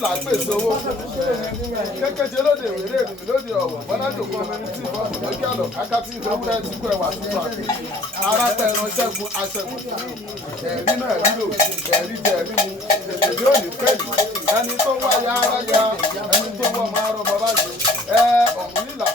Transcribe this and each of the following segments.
là pèsè owó kékeré lóde ìwéré ènìyàn lóde ọ̀wọ̀ bọ́dájò community fọ́ọ̀mù lókè àlọ́ kákàtí ìfowópamọ́ ti kó ẹwà tuntun àti ara tẹ̀ràn ṣẹ́gun aṣẹ́gun ẹ̀rí náà rílò ẹ̀rí jẹ ẹ̀rí mu èdè òní pẹ̀lú ẹni tó wá ya ara ya ẹni tó wọ́ máa rọ bàbá jù ọ̀hún nílà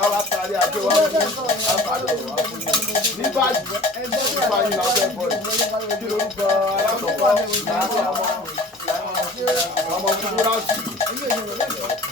àwọn àtàrí àjọ wa ní àtàrí ọ̀rọ̀ wa fún mi ní báyìí nípa yìí lábẹ́ bọ̀ yìí kí lórúkọ alákọ̀ọ́kọ́ ọmọ kúkúrásì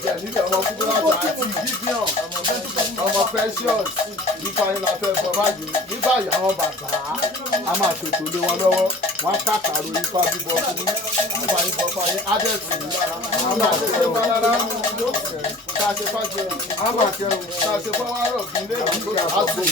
jẹ nílẹ̀ ọmọ kúkúrásì àti gideon ọmọ precious nípa yìí lábẹ́ bọ̀ báyìí ní báyìí àwọn bàbá a máa ṣètò lé wọn lọ́wọ́ wọn kàkàrò ifá bíbọ fún ifá yìí bọ́ fáyé adẹ́sì a máa ṣe fálára ká ṣe fájẹ a máa kẹrù ká ṣe fáwárọ̀ fún ilé ìdíje àti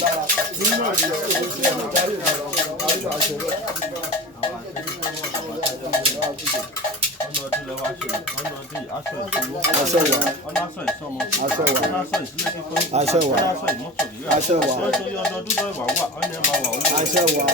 nínú ìṣẹ́ ìṣẹ́ ìdarí ìrọ̀rùn àṣẹ rẹ̀. ọ̀nà ọdún lẹ wá ṣe ọ̀nà ọdún yìí aṣọ ìṣòwò ọ̀nà aṣọ ìṣọmọ ọ̀nà aṣọ ìṣílẹ̀ kíkọ́ ọ̀nà aṣọ ìmọ́tò rírà nítorí ọdọọdún náà wà wà ọ̀nà ẹ̀ máa wà owó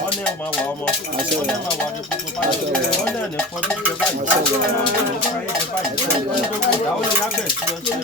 ọ̀nà ẹ̀ máa wà ọmọ ọ̀nà ẹ̀ máa wà ní gbogbo báyìí ọ̀nà ẹ̀ ní fọdún jẹ báyìí ọ̀nà ẹ̀ ní káyé jẹ báyìí ọ̀nà gbogbo ìdáwọ́ ni ábẹ̀ sí ọ̀sẹ̀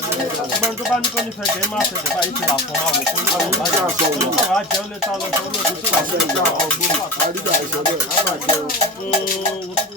ọgbọ́n tó bá ní kó nífẹ̀ẹ́ jẹ́ máa fẹ́ jẹ báyìí ti àfọ̀ máa wò kó ní àwọn báyìí olùkọ́ wa jẹ́ ó lé tá lọ sí olóògùn tó wà fún ìgbà ọgbọ́n àrídà ìṣọ̀lẹ̀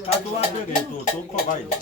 ká tó wá bẹ̀rẹ̀ ètò tó ń kọ̀ báyìí wọ́n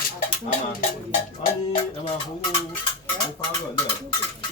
ní ẹ máa fowó ìfárọ̀ lẹ̀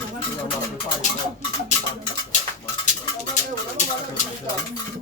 ẹ máa fi fáyì náà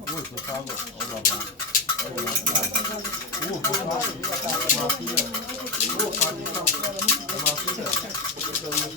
owó ìfárọ̀ ọ̀nà ọ̀nà owó ìfárọ̀ máa fi lẹ̀ owó ìfárọ̀ ẹ máa fi lẹ̀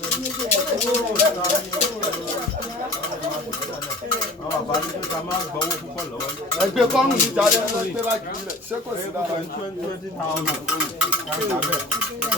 àwọn àbá ní pé ká máa gbọ́ owó púpọ̀ lọ́wọ́. ẹgbẹ́ kọ́rùn ní ìjà lẹ́nu pé bá jù ú lẹ̀ ṣé kò sí dára. 20,000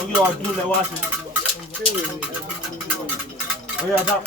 orí ọdún lẹ wá sí. orí ọdún.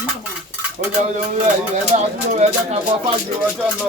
ó jẹ́ orí rẹ̀ ilẹ̀ náà dúró rẹ̀ jẹ́ ká fọ́ fáàgì ọjọ́ lọ.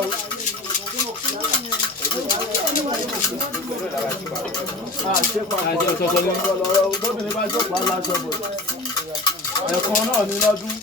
ṣé pàṣẹ ọ̀tọ̀ọ̀tọ̀ ní ọlọ́rọ̀ gómìnà bá jókòó aláṣọ bò. ẹ̀kan náà ní lọ́dún.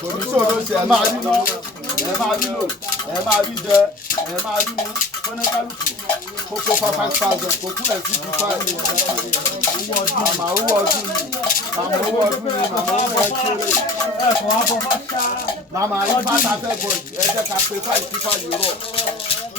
kò ní ṣòro ṣe ẹ máa rí ná ẹ máa rí lò ẹ máa rí jẹ ẹ máa rí mu fúnẹ́kálùkù kókó 5,000 kò kúrẹ̀ sí ju 5 màmá owó ọdún ni màmá owó ọdún ni màmá owó ẹkẹrẹ ẹ̀kọ́ abọ́ màmá yín bá ta fẹ́ bọ̀ ẹ jẹ́ ká pé 5 kífà yìí rọ̀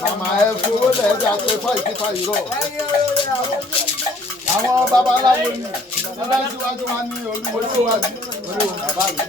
màmá ẹ fowó lẹ̀ ẹ jẹ́ ká pé 5 kífà yìí rọ̀ àwọn babaláwo ni bàbá síwájú wa ní olúwo síwájú olúwo bàbá mi.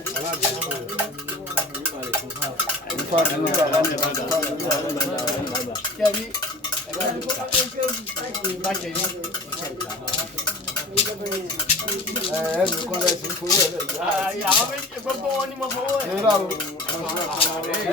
ẹnu kan lẹ sí fowó ẹ lẹ́yìn. àwọn méjì gbogbo wọn ni mo fowó ẹ. irọ́ o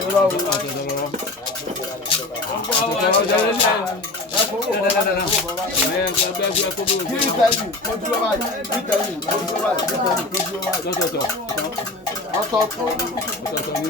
irọ́ o. Kìrìtẹ́nì kojú ló báyìí kìrìtẹ́nì kojú ló báyìí kìrìtẹ́nì kojú ló báyìí. lọ́tọ̀ọ̀tọ̀ ọ̀tọ̀ọ̀tọ̀ ni.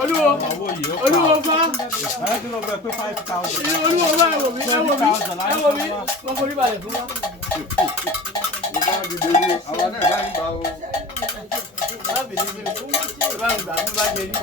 olúwo olúwo fá olúwo fá ẹ wò mí wọ́n forí balẹ̀ fún wa. ìbá bìbèrè àwọn náà bá ń gbà o.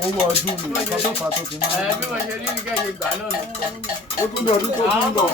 owó ọdún ni ọdún pàtó fi máa ń bí wọ́n ṣe rí ní kẹ́yìn ìgbà náà nù. ó tún lọ ọdún tó tún lọ.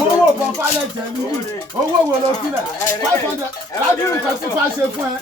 mọ́wọ́ kan falẹ̀ jẹ́ níbí owó wo ló sílẹ̀ 500 ládùúrù kan tí fa ṣe fún ẹ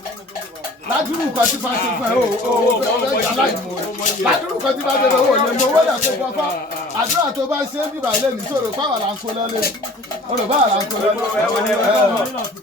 ládùúrù kan tí fa ṣe fún ẹ o fẹ́ aláìmọ̀ ládùúrù kan tí fa ṣe fún ẹ o lè mọ owó lẹ̀ kó fọ́ fá àdúrà tó bá ṣe ń bíbà lé ní sòrò fáwọn là ń kó lọ lé olè báwọn là ń kó lọ lé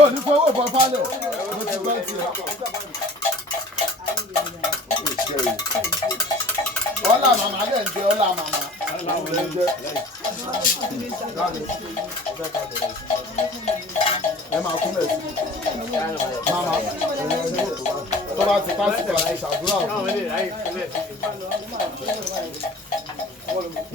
o ní fowó bọ́ fálẹ̀ ló ti gbọ́ tiẹ̀. ọlá màmá lè ń jẹ ọlá màmá lè ń jẹ. ẹ máa kúnlẹ̀ sí màmá tó bá ti pásítọ̀ àti ṣàdúrà fún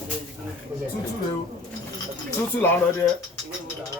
tútù rẹ o tútù làárọ̀ dẹ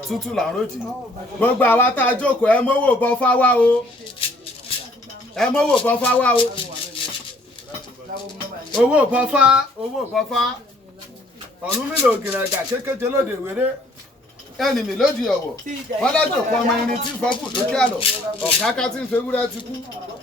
tútù làárọ̀ jì gbogbo àwa tá a jókòó ẹ mọ́wọ́ bọ́ fáwá o ẹ mọ́wọ́ bọ́ fáwá o owó bọ́ fá ọ̀run mi lò gìràgà kékeré lóde wéré ẹnì mi lóde ọ̀wọ̀ wọ́n dájọ́ pọ̀ ọmọ irin tí fọ́kù lókè àlọ́ ọ̀káká tí ń fi ewúrẹ́ ti kú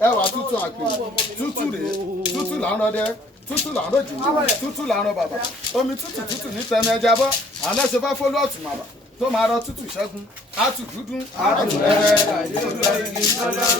ẹwà tútù àpèrè tútù rèé tútù làárọ̀ dẹ́ tútù làárọ̀ jìjì tútù làárọ̀ bàbà omi tútù tútù ní tẹnu ẹja bọ́ àná ṣe fẹ́ fólú ọ̀tún màbà tó máa rọ tútù ṣẹ́gun átù dúdú átù rẹ̀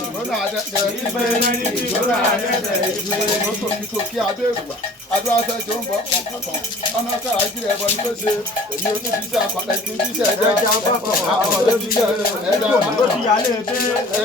ìgbóná àdẹ́tẹ̀ ìgbóná àdẹ́tẹ̀ ìgbóná kí adé ìrùwà adó afẹ́ jọ ń bọ̀ ọ̀kan ọmọ sára jí ẹbọ ní tó ṣe èmi ojú jíṣẹ́ àpàtà ìkú jíṣẹ́ ẹ̀jẹ̀ àpàtà jíṣẹ́ ẹ̀jẹ̀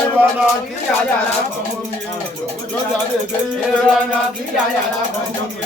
ìrọ̀nà kí yàrá àkọ́mọ́ mi lójú adé ìgbé ìrọ̀nà kí yàrá àkọ́mọ́ mi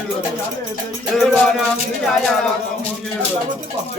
ìrọ̀nà kí yàrá àkọ́mọ́ mi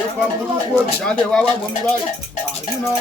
ìkọ̀ burúkú olùjáde wá wá mọ́ mi báyìí àdínà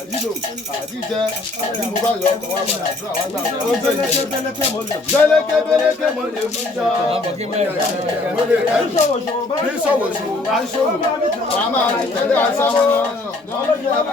àdílò àdíjẹ àdímú báyìí ọkọ̀ wá padà sí àwọn àgbà bẹ́lẹ́kẹ́ mo lè mú jà mo lè rẹ́ ní ṣòwòṣò aṣòwò wà máa tẹ̀lé àṣà wọn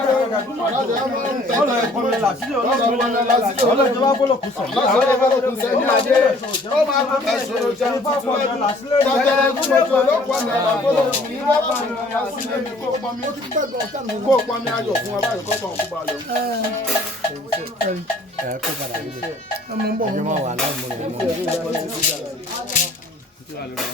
kó pọn mi ayọ̀ fún wa báyìí kọ́ pọn kó ba lọ.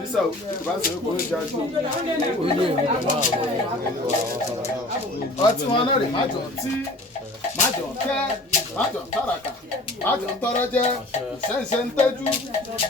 Nísà bá ṣe kó ní jáde ọtí wọn náà rè májọ tí májọ kẹ májọ tàràkà májọ tọrọ jẹ ìṣẹ́ǹṣẹ́ ń tẹ́jú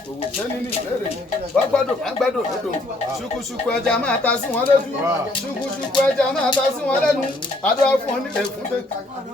òwò ṣẹ́ nínú ìbéèrè gbọ́gbọ́dọ̀ gbàgbọ́dọ̀ lódò ṣùkùṣùkù ẹja máa ta sí wọn lójú ṣùkùṣùkù ẹja máa ta sí wọn lẹ́nu adúlá fún ọ nílé fún tẹ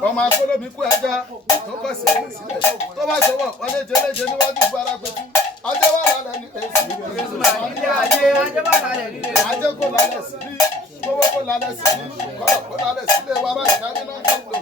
ọmọ akólómi kú ẹja tó kọ̀ sí sílẹ̀ tó bá ṣọwọ́ wọlé jẹlẹ́jẹ níwájú gbára pẹ̀tù ajẹ́wà lálẹ́ ní èsì ajẹ́ kó lálẹ́ sí bí gbówó kó lálẹ́ sí bí kọ́lọ̀ kó lálẹ́ sílẹ̀ wà bá ìkárí náà kó lò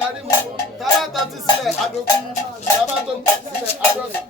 kárí mú tábàtà ti sílẹ̀ adógún tábàtà sílẹ̀ adọ́sà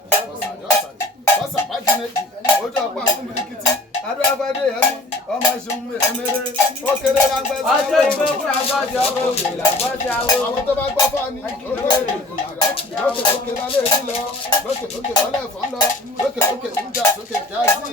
ọ̀sà májìnẹ́jì ojú ọ̀pọ̀ àkúnbìrìkìtì adúláfàdé ẹ̀mí ọmọ ìṣòwò ẹ̀mẹ́rẹ́ ó kéré lágbẹ́sẹ̀ ọjọ́ ìgbókùn àgbàjọ òkè làgbàjọ àwọn tó bá gbọ́ fáni lókè lálẹ́ èyí lọ lókè lálẹ́ ẹ̀fọ́ lọ lókè níjà sókè jáàzí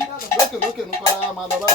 lókè nìkọ́lá máa lọ bá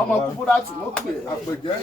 ọmọ kúbúrátù mo pè àpèjẹ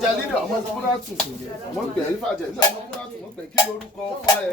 jẹlídẹ ọmọ kúbúrátù mo pè ìfàjẹ ní ọmọ kúbúrátù mo pè kí lórúkọ fáyẹ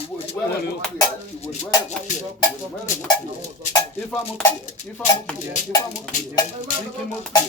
ìwò ìwẹrẹ mo pè ifá mo pè ifá mo pè ifá mo pè kíkí mo pè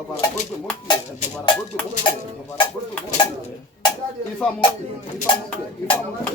ọ̀bàrà gbogbo mo pè ọ̀bàrà gbogbo mo pè ọ̀bàrà gbogbo mo pè ifá mo pè ifá mo pè ifá mo pè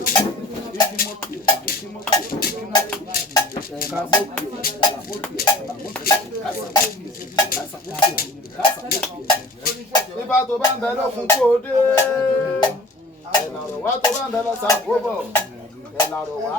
kíkí mo pè kíkí mo pè kíkí mo pè ẹ̀ka mo pè ẹ̀ka mo pè ẹ̀ka mo pè kásà mo pè kásà mo pè kásà mo pè. Ifá tó bá ń bẹ lọ́kùn kó dé ẹ̀nà ọ̀rọ̀ wá tó bá ń bẹ lọ́sà kó bọ̀ ẹ̀nà ọ̀rọ̀ wá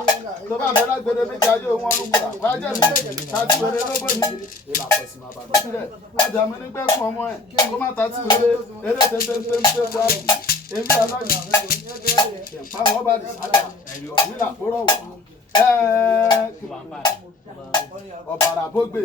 tó bá ń bẹ lágbèrè méjì ayé wọn ń gbà wá jẹ́ mi tàbí wẹ̀rẹ̀ lọ́gbọ̀n mi ìlà pẹ̀sìn àbàdàn sílẹ̀ ajá mi nígbẹ́ fún ọmọ ẹ̀ kó má ta tí wẹ̀rẹ̀ eré tẹ́tẹ́tẹ́tẹ́ wá èmi alájà ìpamọ́ bá di sájà nílà kó rọ̀ wá ọ̀bàrà bógbè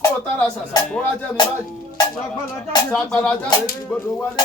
kó o tára ṣàṣà kó wá jẹ́ mi báyìí ṣàgbàlá jáde kí gbọdọ̀ wálé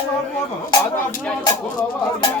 àdá fún ọ̀rọ̀ kó lọ wá rí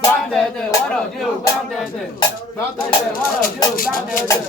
gbàǹdẹ̀dẹ̀ wọ́rọ̀ dé o gbàǹdẹ̀dẹ̀ gbàǹdẹ̀dẹ̀ wọ́rọ̀ dé o gbàǹdẹ̀dẹ̀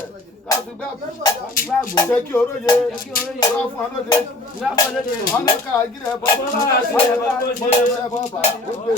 Ṣé kí oróye wá fún ọlọ́dẹ? Ọlọ́kà àgìrẹ̀ bọ́ mo ti ṣẹ́ bọ́ bàbá ó gbé.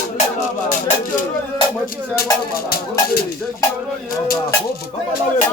Ṣé kí oróye mo ti ṣẹ́ bọ́ bàbá ó gbé. Ṣé kí oróye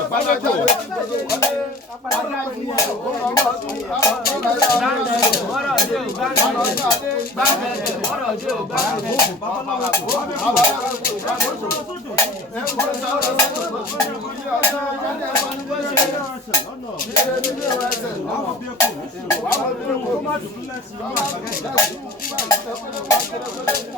àpálájà ló ti gbèsè wọlé.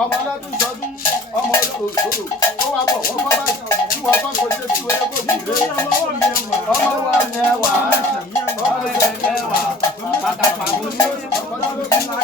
Ọmọ ọlọ́dún sọdún ọmọ olóòtú ó wá bọ̀ wọ́n bá tí wọ́n bá kò ṣe tí wọ́n yẹ kó bí rẹ̀ ọmọ wa ni ẹ wà ọmọ ìṣẹ̀lẹ̀ ẹ wà pàtàkì àwọn oníṣẹ́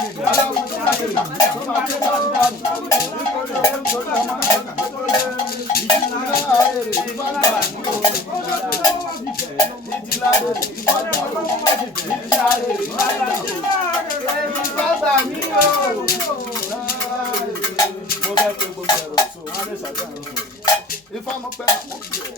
Ifá mo pẹ́ àwọn òbí ẹ̀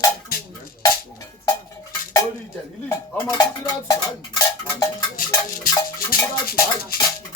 lórí ìjẹ̀lílì ọmọ kúkúrátù báyìí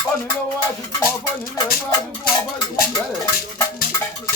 fọ́ọ̀nù ilé wọn wá ti fún wọn fọ́ọ̀nù ilé wọn wá ti fún wọn fọ́ọ̀nù ìbẹ̀rẹ̀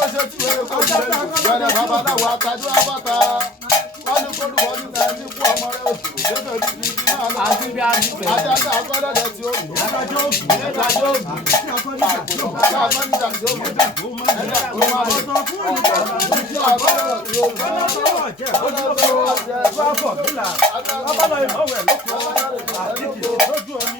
ó ṣe tí wọ́n kó ìbẹ̀rẹ̀ babaláwo atajú abáta wọ́n ní kórìkọ́ níta ní kú ọmọ rẹ̀ oṣù lẹ́fẹ̀ẹ́ ní ibi náà lọ ajáde akọ́lẹ́dẹ̀ tí ó wù ẹ̀dájọ́ ògùn akọ́níjà tí ó wù ẹ̀dá tó máa bọ̀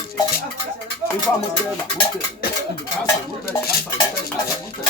Ifá mo tẹ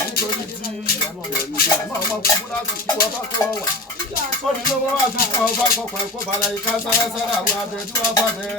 nítorí tí ọmọ kúkúrátù kí wọ́n bá kọ́ wà. Ó ní kí wọ́n wá sí fún ọba kọ̀ọ̀kan ẹ̀kọ́ bàlá ìka sárasára àwọn abẹ tí wọ́n bá bẹ̀.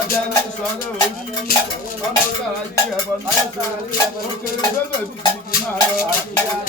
Ọdẹ ní ìṣọ̀lẹ̀ orí ọmọ sára jí ẹ̀bọ ní ọ̀sẹ̀. Òkèèrè bẹ́bẹ̀ bí kìkì máa lọ.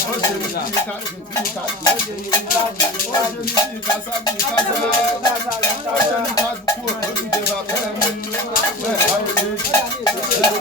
Ó ṣe ní bí ìka kìkì. Ó ṣe ní bí ìka sábì kásá. Ó ṣe ní ká kú òkú ìjọba fẹ́rẹ̀ mi. Bẹ́ẹ̀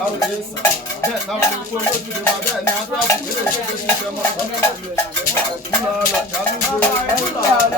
àwọn èdè sàn. Bẹ́ẹ̀ táwọn èdè kú olójú ìjọba bẹ́ẹ̀ ni adúlá bù kílè ṣe ṣe ṣe mọ́.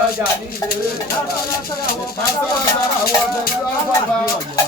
Ọjà ní ìdèrè. Kásárásárá àwọn ọ̀bẹ tí wọ́n bá bá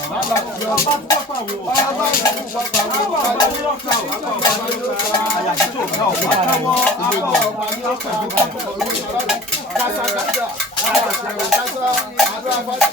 bàbá tí wọ́n bá fún pápá wo. Ọba ń fún pápá wo. Ọba ní ọkà wo. Ọba ní ọkà wo. Àyàtí tó ká ọ̀pá. Ọba ní ọkà wo. Kásárásárá. Kásá àdúrà fàájì.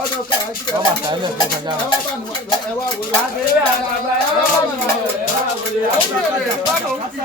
Ọdún kan àti ẹ̀ wá bá nù ẹ̀ wá wọlé. Àgbèrè àgbàgbà ẹ̀ wá bá nù ẹ̀ wá wọlé. Ọ̀gbẹ̀rẹ̀ bá nù ń fi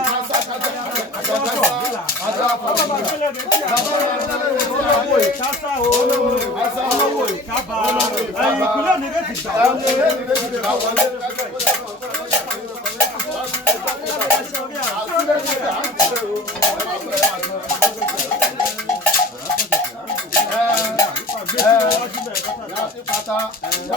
kásá olówó ìkásá olówó ìkábà ìpínlẹ̀ nìkan ti gbà wọlé.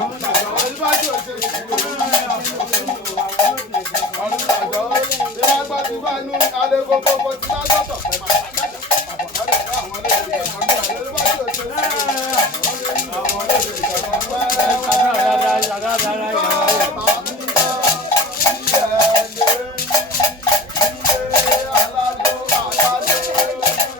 Àwọn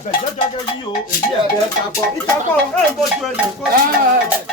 ẹ̀bẹ̀ jẹ́jẹ́gẹ́ yìí o. èyí ẹ̀bẹ̀ kakọ. ìtakọ̀ ẹ̀ ń bójú ẹ̀ lóko.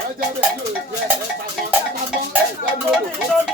jẹ́jẹ́rẹ́ yóò jẹ́ lórí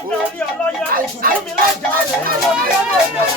lórí ọlọ́yà òkùnkùn mi lọ́jà rẹ̀ lórí ọlọ́yà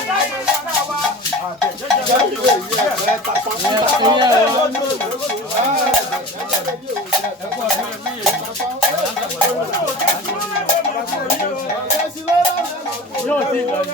láyé yàrá wa. àtẹ̀jẹ́jẹ́ yìí o èyí ẹ̀bẹ̀ kakọ. yóò ti lọ ní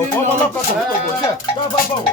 ọmọ ọlọ́kọ̀ tó tó bò jẹ́ dábàá bọ̀ ọmọ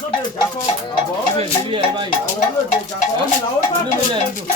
sóde ìjàkọ́ àbọ̀ ọ̀sẹ̀ ìdílé ẹ̀ báyìí àwọn olóde ìjàkọ́ ọmọ làwọn bá tó nílẹ̀ ń dùn.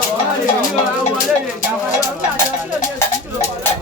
àwọn olóde ìjàkọ́ ọmọ àjọ sílẹ̀ ní èsì ìlú ọ̀la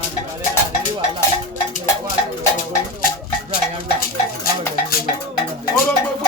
olóògbé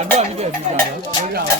àdúrà mi dẹ̀ ti gbà lọ lórí àwọn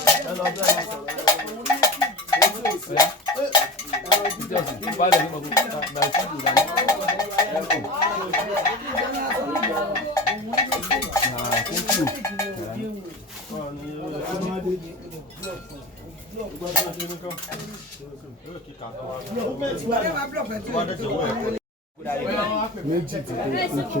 méjì tí kò kú.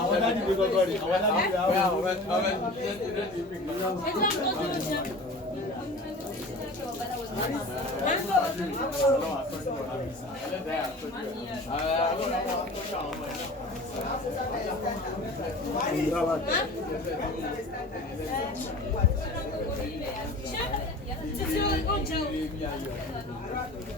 àwọn dájú mi gbọ́dọ̀ rí àwọn dájú mi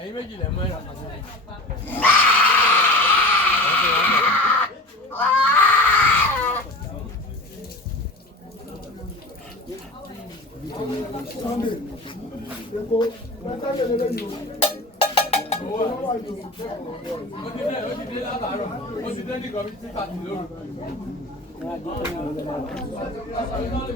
ẹ̀yin méjì lẹ mọ ẹ̀rọ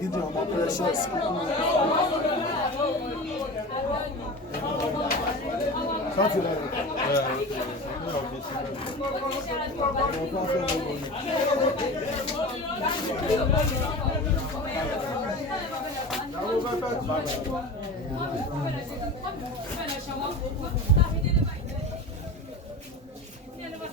Gideon ọmọ Precious. Something like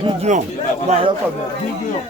Gideon, máa rẹ́kọ̀ bẹ̀, Gideon.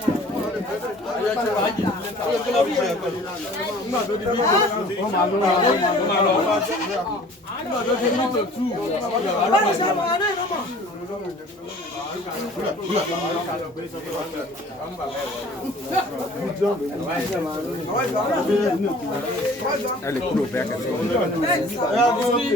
ẹ lè kúrò bẹ́ẹ̀ kẹsàn-án.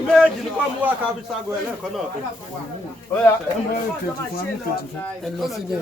méjì ní kọ́ mú wá ká fi ságo ẹ̀ lẹ́ẹ̀kan náà. Ọ̀ya ẹ mẹ́rin kejì fún ẹ mú kejì fún. Ẹ lọ síbẹ̀.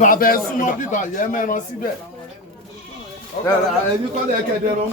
Bàbá ẹ súnmọ́ bíbà yẹ mẹ́ran síbẹ̀. Ẹ̀yin kọ́lé ẹ̀kẹ́dẹ̀ rán.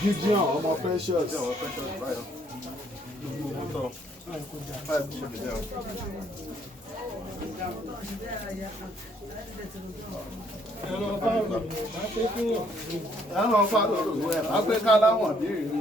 Gideon ọmọ Precious. Ẹ̀rọ fáwọn olùwẹ̀ ẹ̀ máa gbé káláwọ̀n bí èrè.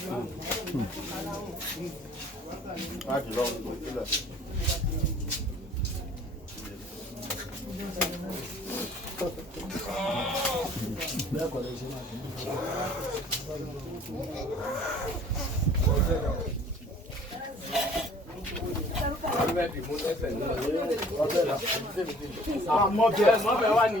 Mọ́bẹ̀ wá ní.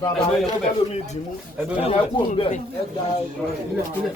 Bàbá ẹ̀yẹ kọ́ lómi ìdìmú. Ẹ̀yẹ kú bẹ̀.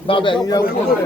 Bàbá ẹ̀yẹ kú bẹ̀.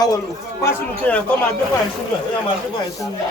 Àwọn olùpásínú kí ẹ̀ kọ́ máa gbé báyìí sínú ẹ̀ ẹ̀ máa gbé báyìí sínú ẹ̀.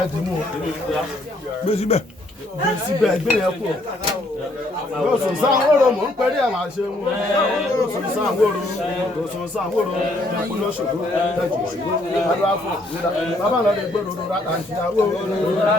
Ẹ dì mú o. Gbé síbẹ̀. Gbé síbẹ̀ gbé yẹn kú. Yóò sùn sáwóró mò ń pẹ́rí ẹ̀ máa ṣe wọn. Yóò sùn sáwóró. Yóò sùn sáwóró. Ẹ̀kún ló ṣòro. Ẹ̀jù ṣòro. Adúlá fún òkúta. Bàbá náà lè gbé rodo rà àti ìyàwó rodo rà.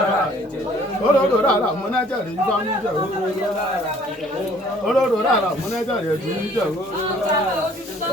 Olódò rà rà mọ́ nájà rè yíká ní jẹ̀ olódò rà rà mọ́ nájà rè jù ní jẹ̀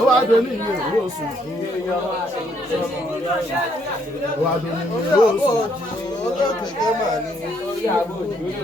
ó wá dé ní ìwé ìwé oṣù. Ó wá dé ní ìwé oṣù.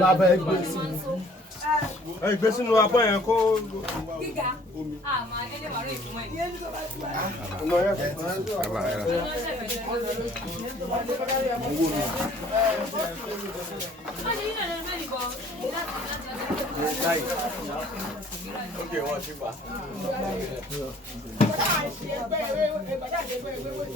Bàbá ẹgbẹ́ sí i. Ẹ gbé sínú abọ́ yẹn kó.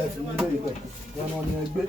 Ẹ fi ilé ìbẹ̀ ọmọ ni ẹgbẹ́.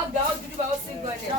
Ọ̀gá ojú ní báwo sí gbọ́dẹ̀.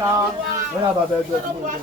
Ta. Wọ́n yà bàbá ẹgbẹ́ tó lóye.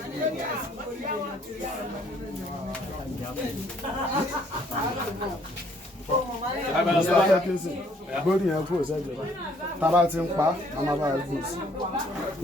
Gbórí yẹn kúrò sẹ́jọba. Tábà ti ń pa, a máa bá a gbé sí.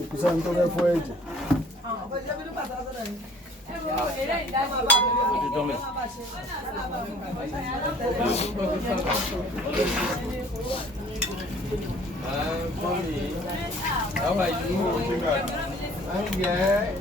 Kò sẹ́ni tó fẹ́ fọ́ ẹ̀jẹ̀. How are you? I'm here.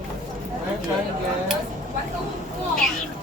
I'm fine,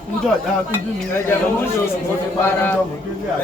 Níjọ́ ìyá akíndú mi. Ẹ̀jẹ̀ mo mú ṣoṣù mo fi para.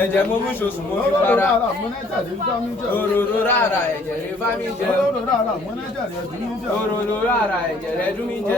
Ẹ̀jẹ̀ mo mú ṣoṣù mo fi para. Òróró rárá ẹ̀jẹ̀ rẹ̀ bá mi jẹ. Òróró rárá ẹ̀jẹ̀ rẹ̀ dún mi jẹ.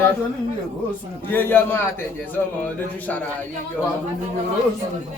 Yéyọ́ máa tẹ̀jẹ̀ sọ́mọ lójú ṣàrà yéyọ́ mọ́.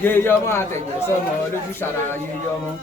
Yéyọ́ máa tẹ̀jẹ̀ sọ́mọ lójú ṣàrà yéyọ́ mọ́.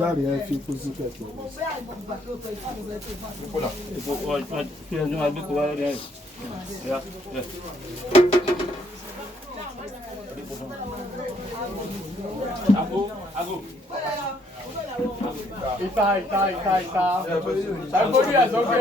Dárí ẹ fi kú sí kẹ̀kẹ́. Ìta. Ṣàgbọ́dí ẹ̀ sókè.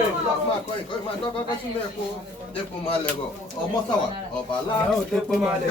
Ọmọ sáwà ọba aláwọ̀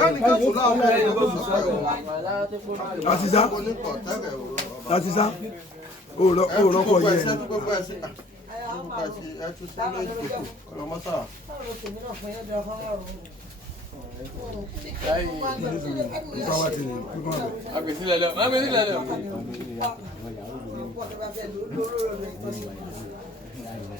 yánni ká sùn láwọn ọmọ ẹ̀rọ tó sọ̀rọ̀ Àtisá òrọ́pọ̀ yẹ. Agbèsílẹ̀ lọ.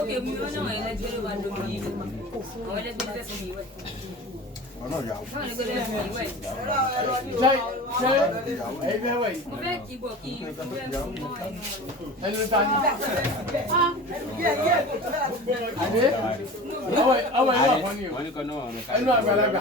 Okay, mi ò náà ẹlẹgbẹ́ ló máa lómi yìí. Àwọn ẹlẹgbẹ́ ló fẹ́ fún mi ìwẹ̀. Àwọn ẹlẹgbẹ́ ló fẹ́ fún mi ìwẹ̀. Ṣé ẹ̀yin fẹ́ wẹ̀ yìí? Mo fẹ́ kí bọ̀ kí n fẹ́ fún mọ́ ẹnu. Ẹni ló ta ni? Àdé? Ọwọ́ ẹnu àpọ̀ ni o. Ẹnu àgbàlagbà.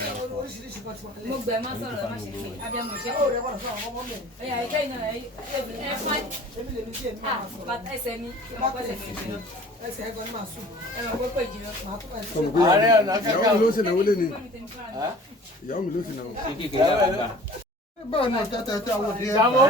Mo gbà ẹ má sọ̀rọ̀ ẹ má ṣe pé abiyamọ ṣe. Ẹ̀yà ẹ̀jẹ̀ iná ẹ̀ fà ẹsẹ̀ mi ẹsẹ̀ mi ìjìnà. Ẹsẹ̀ ẹ̀gọ́ ni màá sùn. Ẹ máa gbọ́ pé ìjìnà. Ààrẹ ọ̀nà kẹ́kẹ́. Ìyàwó mi ló sì náwó lé ní. Ìyàwó mi ló sì náwó. báwo ni tẹ́tẹ́ tí àwọn òde Jáwọ́.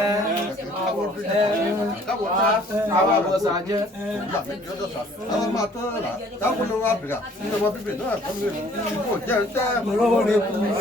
Àwọn àbọ̀sà jẹ́. àwọn máa tọ́ ra táwọn olówó àbìrà nínú ọmọ bíbí náà kọ́ mi kò jẹ́ ń tẹ́ mo lọ́wọ́ rẹ̀ kú kò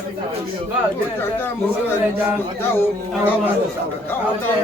jẹ́ ń tẹ́ mo lọ́wọ́ rẹ̀ kú kò jẹ́ o káwọn máa tẹ̀sà káwọn tẹ́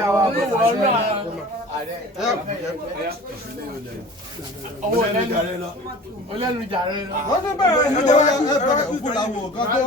Owó ọlẹ́nu jàre lọ. wọ́n ní bẹ́ẹ̀ ni wọ́n ẹ bẹ̀rẹ̀ òkú làwọn ògádó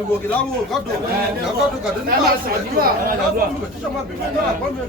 ìwòkè làwọn ògádó ìyàgádó gàdé nígbà àdúrà àdúrà tíṣọ́ máa bìbí náà kọ́ mi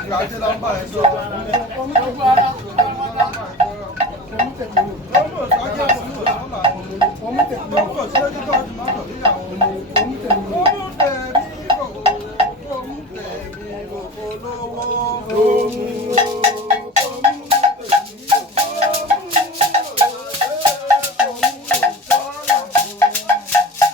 ìgbàjẹ́ la ń bá ẹ sọ.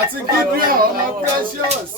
Àti Gideon ọmọ Precious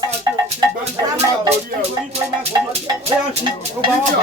kí gbọ́dọ̀ má borí ẹ̀. Gideon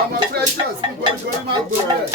ọmọ Precious kí gbọ́dọ̀ má borí ẹ̀.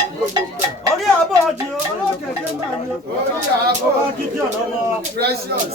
Orí àbọ̀ ọ̀dì olókèké máa ní. Orí àbọ̀ Gideon ọmọ Precious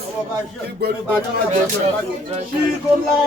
kí gbọ́dọ̀ má borí ẹ̀. ṣí kó lá.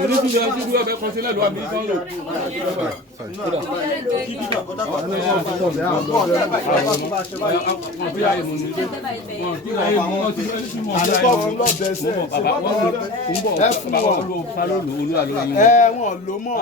Onídùúgbò ẹgbẹ́ kan sílẹ̀ lọ́wọ́ mi sọ́n lò. Àlùkò fún lọ́bẹ̀ẹ́sẹ̀. Ẹ fún wọn. Wọ́n lò mọ́.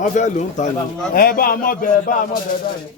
Wọ́n fẹ́ lò ń ta ni. Ẹ bá a mọ̀ bẹ́ẹ̀ bá a mọ̀ bẹ́ẹ̀ báyìí.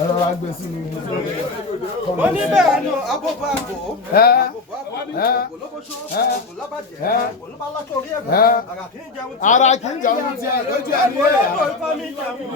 Ẹ rọra gbé sínú. wọ́n ní bẹ́ẹ̀ ni abọ́bọ̀ àbò Ara kì í jẹun tí a lójú ẹni ẹ̀yà.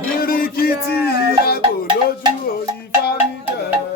Birikiti ìyàgò lójú òyìn fámídẹ̀.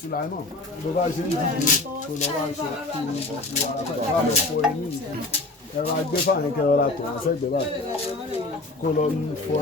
Sùláìmọ̀ bó bá ṣe ń dìde kó lọ wá aṣọ kí ni gbogbo ara bá lọ fọ ẹnu ìlú ẹ̀rọ agbẹ́fà yẹn kẹ́ ọ̀rá tọ̀ wọ́n sẹ́gbẹ̀ẹ́ báyìí kó lọ fọ